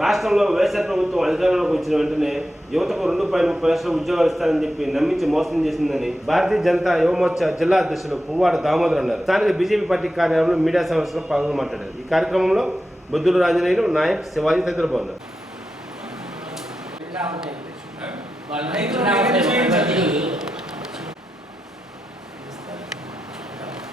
రాష్ట్రంలో వైఎస్ఆర్ ప్రభుత్వం అధికారంలోకి వచ్చిన వెంటనే యువతకు 2.30 లక్షల ఉద్యోగాలు ఇస్తారని చెప్పి నమ్మించి మోసం చేసిందని భారతీయ జనతా యువమోర్చా జిల్లా అధ్యక్షులు పువ్వాడ దామోదర్ అన్నారు. స్థానిక బీజేపీ పార్టీ కార్యాలయంలో మీడియా సమావేశంలో పాల్గొని మాట్లాడారు. ఈ కార్యక్రమంలో బొద్దుల ఆంజనేయులు, నాయక్, శివాజీ తదితరులు పాల్గొన్నారు.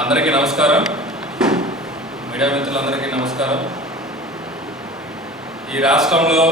అందరికీ నమస్కారం. మీడియా మిత్రులందరికీ నమస్కారం. ఈ రాష్ట్రంలో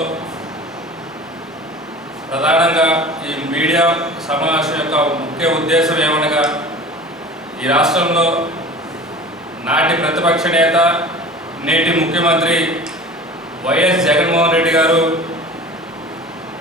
ప్రధానంగా ఈ మీడియా సమావేశం యొక్క ముఖ్య ఉద్దేశం ఏమనగా, ఈ రాష్ట్రంలో నాటి ప్రతిపక్ష నేత, నేటి ముఖ్యమంత్రి వైఎస్ జగన్మోహన్ రెడ్డి గారు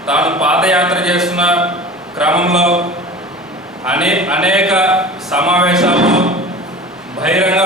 తాను పాదయాత్ర చేస్తున్న క్రమంలో అనేక సమావేశాల్లో, బహిరంగ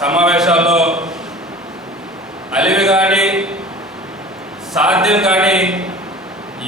సమావేశాల్లో అలివి కానీ సాధ్యం కానీ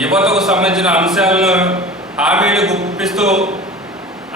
యువతకు సంబంధించిన అంశాలను హామీలు గుప్పిస్తూ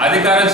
అధికారం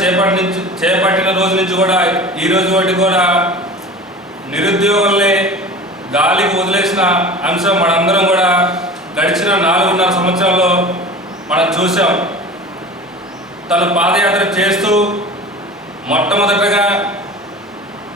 చేపట్టిన రోజు నుంచి కూడా ఈ రోజు వరకు కూడా నిరుద్యోగుల్ని గాలికి వదిలేసిన అంశం మనందరం కూడా గడిచిన 4.5 సంవత్సరాల్లో మనం చూసాం. తను పాదయాత్ర చేస్తూ మొట్టమొదటగా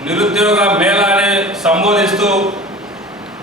నిరుద్యోగ మేళాని సంబోధిస్తూ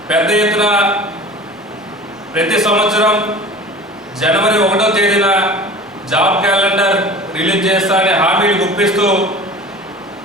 పెద్ద ఎత్తున ప్రతి సంవత్సరం జనవరి 1వ తేదీన జాబ్ క్యాలెండర్ రిలీజ్ చేస్తానని హామీలు గుప్పిస్తూ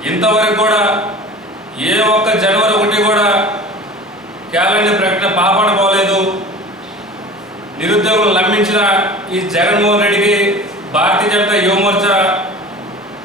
ఇంతవరకు కూడా ఏ ఒక్క జనవరి 1 కూడా క్యాలెండర్ ప్రకటన పాపన పోలేదు. నిరుద్యోగులు నమ్మించిన ఈ జగన్మోహన్ రెడ్డికి భారతీయ జనతా యువమోర్చా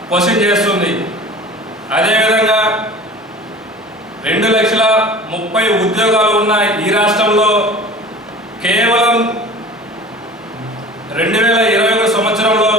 క్వశ్చన్ చేస్తుంది. అదేవిధంగా 2,30,000 ఉద్యోగాలు ఉన్న ఈ రాష్ట్రంలో కేవలం 2021 సంవత్సరంలో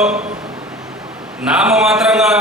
నామమాత్రంగా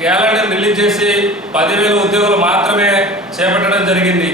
క్యాలెండర్ రిలీజ్ చేసి 10,000 ఉద్యోగాలు మాత్రమే చేపట్టడం జరిగింది.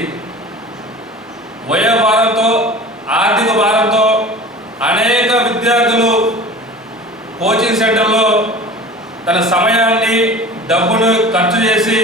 వయోభారంతో, ఆర్థిక భారంతో అనేక విద్యార్థులు కోచింగ్ సెంటర్లో తన సమయాన్ని, డబ్బును ఖర్చు చేసి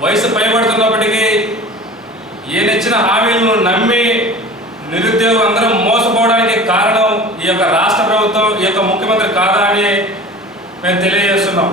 వయసు పైబడుతున్నప్పటికీ ఈయనిచ్చిన హామీలను నమ్మి నిరుద్యోగులు అందరం మోసపోవడానికి కారణం ఈ యొక్క రాష్ట్ర ప్రభుత్వం, ఈ యొక్క ముఖ్యమంత్రి కాదా అని మేము తెలియజేస్తున్నాం.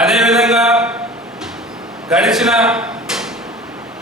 అదేవిధంగా గడిచిన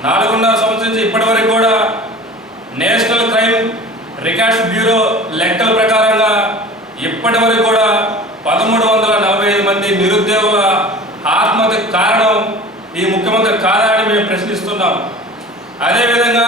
4.5 సంవత్సరం నుంచి ఇప్పటి వరకు కూడా నేషనల్ క్రైమ్ రికార్డ్స్ బ్యూరో లెక్కల ప్రకారంగా ఇప్పటి వరకు కూడా 1,345 మంది నిరుద్యోగుల ఆత్మహత్యకు కారణం ఈ ముఖ్యమంత్రి కాదా అని మేము ప్రశ్నిస్తున్నాం. అదేవిధంగా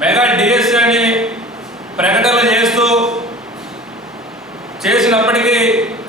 మెగా డిఎస్సీ అని ప్రకటనలు చేసినప్పటికీ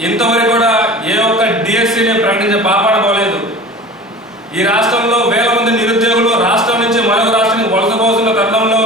ఇంతవరకు కూడా ఏ ఒక్క డిఎస్సీని ప్రకటించే పాపాన పోలేదు. ఈ రాష్ట్రంలో వేల మంది నిరుద్యోగులు రాష్ట్రం నుంచి మరొక రాష్ట్రానికి వలసపోతున్న తరుణంలో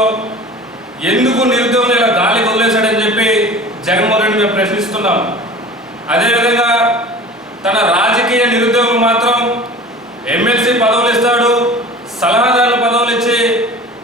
ఎందుకు నిరుద్యోగులు ఇలా గాలికి వదిలేశాడని చెప్పి జగన్మోహన్ రెడ్డి మేము ప్రశ్నిస్తున్నాం. అదేవిధంగా తన రాజకీయ నిరుద్యోగులు మాత్రం ఎమ్మెల్సీ పదవులు ఇస్తాడు, సలహాదారుల పదవులు ఇచ్చి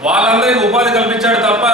వాళ్ళందరికీ ఉపాధి కల్పించాడు తప్ప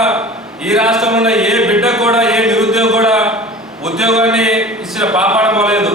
ఈ రాష్ట్రంలో ఉన్న ఏ బిడ్డ కూడా, ఏ నిరుద్యోగి కూడా ఉద్యోగాన్ని ఇచ్చిన పాపాన పోలేదు.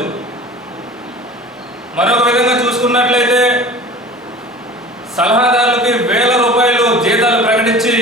మరొక విధంగా చూసుకున్నట్లయితే సలహాదారులకి వేల రూపాయలు జీతాలు ప్రకటించి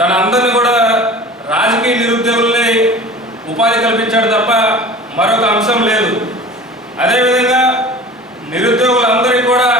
తన అందరినీ కూడా రాజకీయ నిరుద్యోగుల్ని ఉపాధి కల్పించాడు తప్ప మరొక అంశం లేదు. అదేవిధంగా నిరుద్యోగులందరికీ కూడా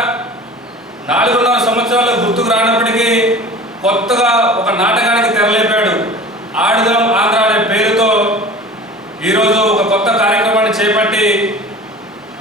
4.5 సంవత్సరాలు గుర్తుకు రానప్పటికీ కొత్తగా ఒక నాటకానికి తెరలేపాడు. ఆడుదాం ఆంధ్ర అనే పేరుతో ఈరోజు ఒక కొత్త కార్యక్రమాన్ని చేపట్టి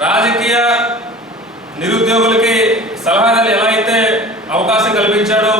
రాజకీయ నిరుద్యోగులకి సలహాదారులు ఎలా అయితే అవకాశం కల్పించాడో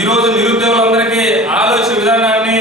ఈరోజు నిరుద్యోగులందరికీ ఆలోచన విధానాన్ని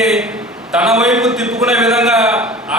తన వైపు తిప్పుకునే విధంగా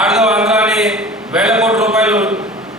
ఆడుదాం ఆంధ్ర అని వేల కోట్ల రూపాయలు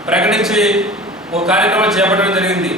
ప్రకటించి ఒక కార్యక్రమం చేపట్టడం జరిగింది.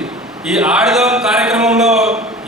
ఈ ఆడుదాం కార్యక్రమంలో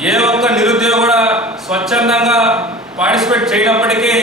ఏ ఒక్క నిరుద్యోగి కూడా స్వచ్ఛందంగా పార్టిసిపేట్ చేయనప్పటికీ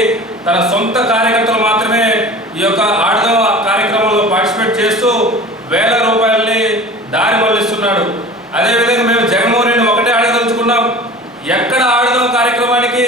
తన సొంత కార్యకర్తలు మాత్రమే ఈ యొక్క ఆడుదాం కార్యక్రమంలో పార్టిసిపేట్ చేస్తూ వేల రూపాయలని దారి మళ్లిస్తున్నాడు. అదేవిధంగా మేము జగన్మోహన్ రెడ్డి ఒకటే అడగదలుచుకున్నాం, ఎక్కడ ఆడుదాం కార్యక్రమానికి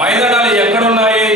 మైదానాలు ఎక్కడున్నాయి,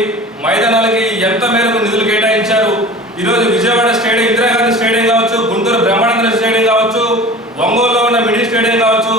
మైదానాలకి ఎంత మేరకు నిధులు కేటాయించారు? ఈరోజు విజయవాడ స్టేడియం, ఇందిరాగాంధీ స్టేడియం కావచ్చు, గుంటూరు బ్రహ్మానంద స్టేడియం కావచ్చు, ఒంగోలులో ఉన్న మినీ స్టేడియం కావచ్చు,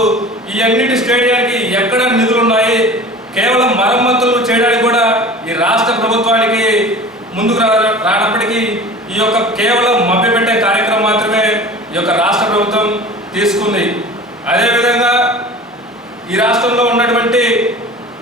ఈ అన్నిటి స్టేడియానికి ఎక్కడ నిధులు ఉన్నాయి, కేవలం మరమ్మతులు చేయడానికి కూడా ఈ రాష్ట్ర ప్రభుత్వానికి ముందుకు రానప్పటికీ ఈ యొక్క కేవలం మభ్యపెట్టే కార్యక్రమం మాత్రమే ఈ యొక్క రాష్ట్ర ప్రభుత్వం తీసుకుంది. అదేవిధంగా ఈ రాష్ట్రంలో ఉన్నటువంటి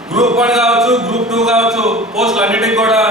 గ్రూప్ 1 కావచ్చు, గ్రూప్ 2 కావచ్చు పోస్టులు అన్నిటికీ కూడా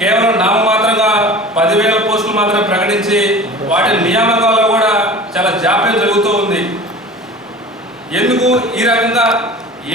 కేవలం నామమాత్రంగా 10,000 పోస్టులు మాత్రమే ప్రకటించి వాటి నియామకాల్లో కూడా చాలా జాప్యం జరుగుతూ ఉంది. ఎందుకు ఈ రకంగా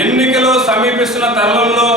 ఎన్నికలు సమీపిస్తున్న తరుణంలో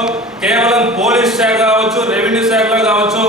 కేవలం పోలీస్ శాఖ కావచ్చు, రెవెన్యూ శాఖలో కావచ్చు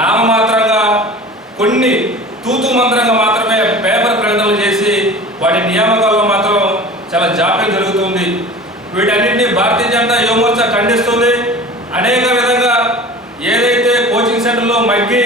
నామమాత్రంగా కొన్ని తూతు మంత్రంగా మాత్రమే పేపర్ ప్రకటనలు చేసి వాటి నియామకాల్లో మాత్రం చాలా జాప్యం జరుగుతుంది. వీటన్నింటినీ భారతీయ జనతా యువ మోర్చా ఖండిస్తుంది. అనేక విధంగా ఏదైతే కోచింగ్ సెంటర్లో మగ్గి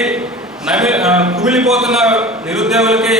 కుమిలిపోతున్న నిరుద్యోగులకి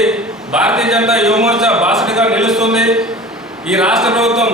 భారతీయ జనతా యువ మోర్చా బాసటగా నిలుస్తుంది. ఈ రాష్ట్ర ప్రభుత్వం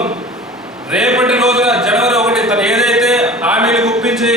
రేపటి రోజున జనవరి 1 తను ఏదైతే హామీలు గుప్పించి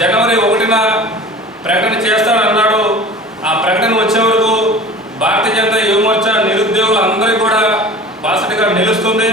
జనవరి 1న ప్రకటన చేస్తాడన్నాడో ఆ ప్రకటన వచ్చే వరకు భారతీయ జనతా యువ మోర్చా నిరుద్యోగులు అందరికీ కూడా బాసటగా నిలుస్తుంది.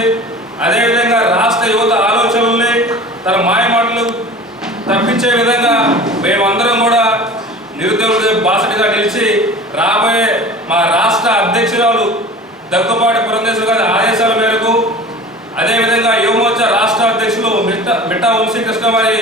అదేవిధంగా రాష్ట్ర యువత ఆలోచనల్ని తన మాయమాటలు తప్పించే విధంగా మేమందరం కూడా నిరుద్యోగుల బాసటగా నిలిచి రాబోయే మా రాష్ట్ర అధ్యక్షురాలు దగ్గుపాటి పురంధేశ్వరి గారి ఆదేశాల మేరకు, అదేవిధంగా యువమోర్చా రాష్ట్ర అధ్యక్షులు మిట్టా వంశీకృష్ణ వారి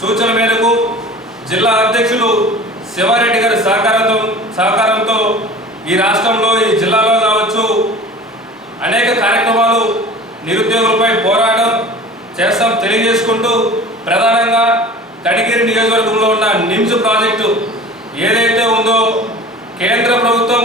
సూచనల మేరకు, జిల్లా అధ్యక్షులు శివారెడ్డి గారి సహకారంతో ఈ రాష్ట్రంలో ఈ జిల్లాలో కావచ్చు అనేక కార్యక్రమాలు నిరుద్యోగులపై పోరాటం చేస్తాం తెలియజేసుకుంటూ, ప్రధానంగా కనిగిరి నియోజకవర్గంలో ఉన్న నిమ్స్ ప్రాజెక్టు ఏదైతే ఉందో కేంద్ర ప్రభుత్వం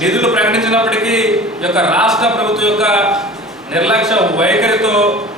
నిధులు ప్రకటించినప్పటికీ ఈ యొక్క రాష్ట్ర ప్రభుత్వం యొక్క నిర్లక్ష్య వైఖరితో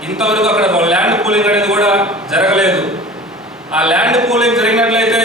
ఇంతవరకు అక్కడ ల్యాండ్ పూలింగ్ అనేది కూడా జరగలేదు. ఆ ల్యాండ్ పూలింగ్ జరిగినట్లయితే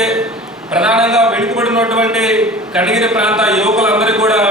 ప్రధానంగా వెనుకబడినటువంటి కనిగిరి ప్రాంత యువకులందరికీ కూడా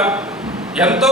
ఎంతో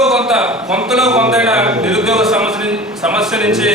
కొంతలో కొంతైన నిరుద్యోగ సమస్య నుంచి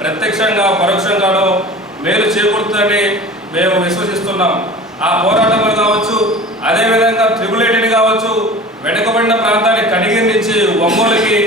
ప్రత్యక్షంగా పరోక్షంగానో మేలు చేకూరుతుందని మేము విశ్వసిస్తున్నాం. ఆ పోరాటంలో కావచ్చు, అదేవిధంగా త్రిబుల్ కావచ్చు, వెనుకబడిన ప్రాంతాన్ని కనిగిరి నుంచి ఒంగోలుకి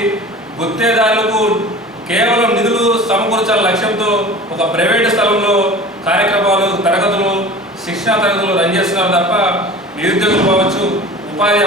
గుత్తేదారులకు కేవలం నిధులు సమకూర్చాల లక్ష్యంతో ఒక ప్రైవేటు స్థలంలో కార్యక్రమాలు, తరగతులు, శిక్షణా తరగతులు రన్ చేస్తున్నారు తప్ప నిరుద్యోగులు కావచ్చు, ఉపాధి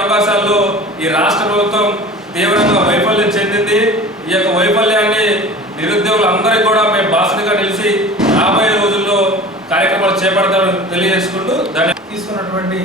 అవకాశాల్లో ఈ రాష్ట్ర ప్రభుత్వం తీవ్రంగా వైఫల్యం చెందింది. ఈ యొక్క వైఫల్యాన్ని నిరుద్యోగులందరికీ కూడా మేము బాసటగా నిలిచి రాబోయే రోజుల్లో కార్యక్రమాలు చేపడతామని తెలియజేసుకుంటూ తీసుకున్నటువంటి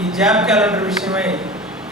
ఈ జాబ్ క్యాలెండర్ విషయమై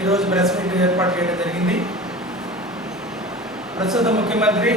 ఈరోజు ప్రెస్ మీట్ ఏర్పాటు చేయడం జరిగింది. ప్రస్తుత ముఖ్యమంత్రి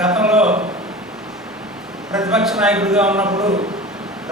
గతంలో ప్రతిపక్ష నాయకుడిగా ఉన్నప్పుడు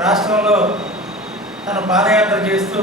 రాష్ట్రంలో తను పాదయాత్ర చేస్తూ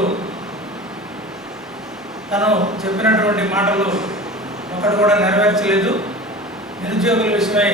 తను చెప్పినటువంటి మాటలు ఒకటి కూడా నెరవేర్చలేదు. నిరుద్యోగుల విషయమై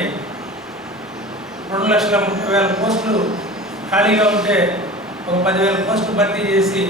2,30,000 పోస్టులు ఖాళీగా ఉంటే ఒక 10,000 పోస్టులు భర్తీ చేసి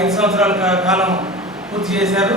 5 సంవత్సరాల కాలం పూర్తి చేశారు.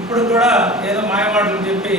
ఇప్పుడు కూడా ఏదో మాయమాటలు చెప్పి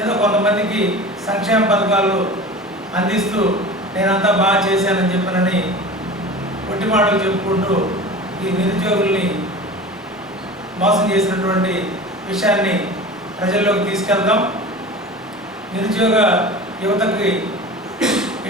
ఏదో కొంతమందికి సంక్షేమ పథకాలు అందిస్తూ నేనంతా బాగా చేశానని చెప్పనని పొట్టి మాటలు చెప్పుకుంటూ ఈ నిరుద్యోగుల్ని మోసం చేసినటువంటి విషయాన్ని ప్రజల్లోకి తీసుకెళ్తాం. నిరుద్యోగ యువతకి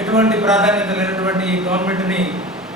ఎటువంటి ప్రాధాన్యత లేనటువంటి గవర్నమెంట్ని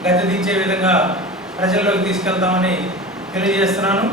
గద్దెదించే విధంగా ప్రజల్లోకి తీసుకెళ్తామని తెలియజేస్తున్నాను.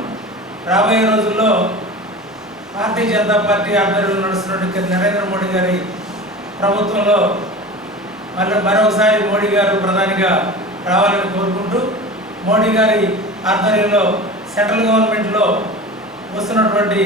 రాబోయే రోజుల్లో భారతీయ జనతా పార్టీ ఆధ్వర్యంలో నడుస్తున్నటువంటి నరేంద్ర మోడీ గారి ప్రభుత్వంలో మరొకసారి మోడీ గారు ప్రధానిగా రావాలని కోరుకుంటూ, మోడీ గారి ఆధ్వర్యంలో సెంట్రల్ గవర్నమెంట్లో వస్తున్నటువంటి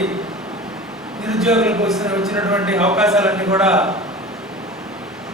నిరుద్యోగులకు వచ్చినటువంటి అవకాశాలన్నీ కూడా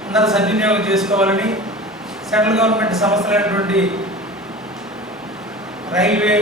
అందరూ సద్వినియోగం చేసుకోవాలని, సెంట్రల్ గవర్నమెంట్ సంస్థలైనటువంటి రైల్వే,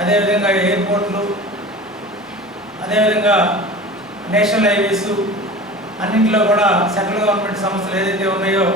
అదేవిధంగా ఎయిర్పోర్ట్లు, అదేవిధంగా నేషనల్ హైవేస్ అన్నింటిలో కూడా సెంట్రల్ గవర్నమెంట్ సంస్థలు ఏదైతే ఉన్నాయో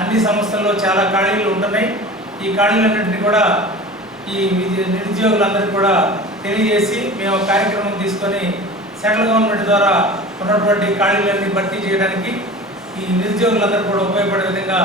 అన్ని సంస్థల్లో చాలా ఖాళీలు ఉంటున్నాయి. ఈ ఖాళీలన్నింటినీ కూడా ఈ నిరుద్యోగులందరికీ కూడా తెలియజేసి మేము కార్యక్రమం తీసుకొని సెంట్రల్ గవర్నమెంట్ ద్వారా ఉన్నటువంటి ఖాళీలన్నీ భర్తీ చేయడానికి ఈ నిరుద్యోగులందరూ కూడా ఉపయోగపడే విధంగా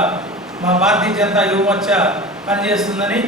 మా భారతీయ జనతా యువ మోర్చా పనిచేస్తుందని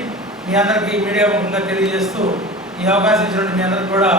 మీ అందరికీ మీడియా ముఖంగా తెలియజేస్తూ ఈ అవకాశం ఇచ్చినటువంటి మీ అందరికీ కూడా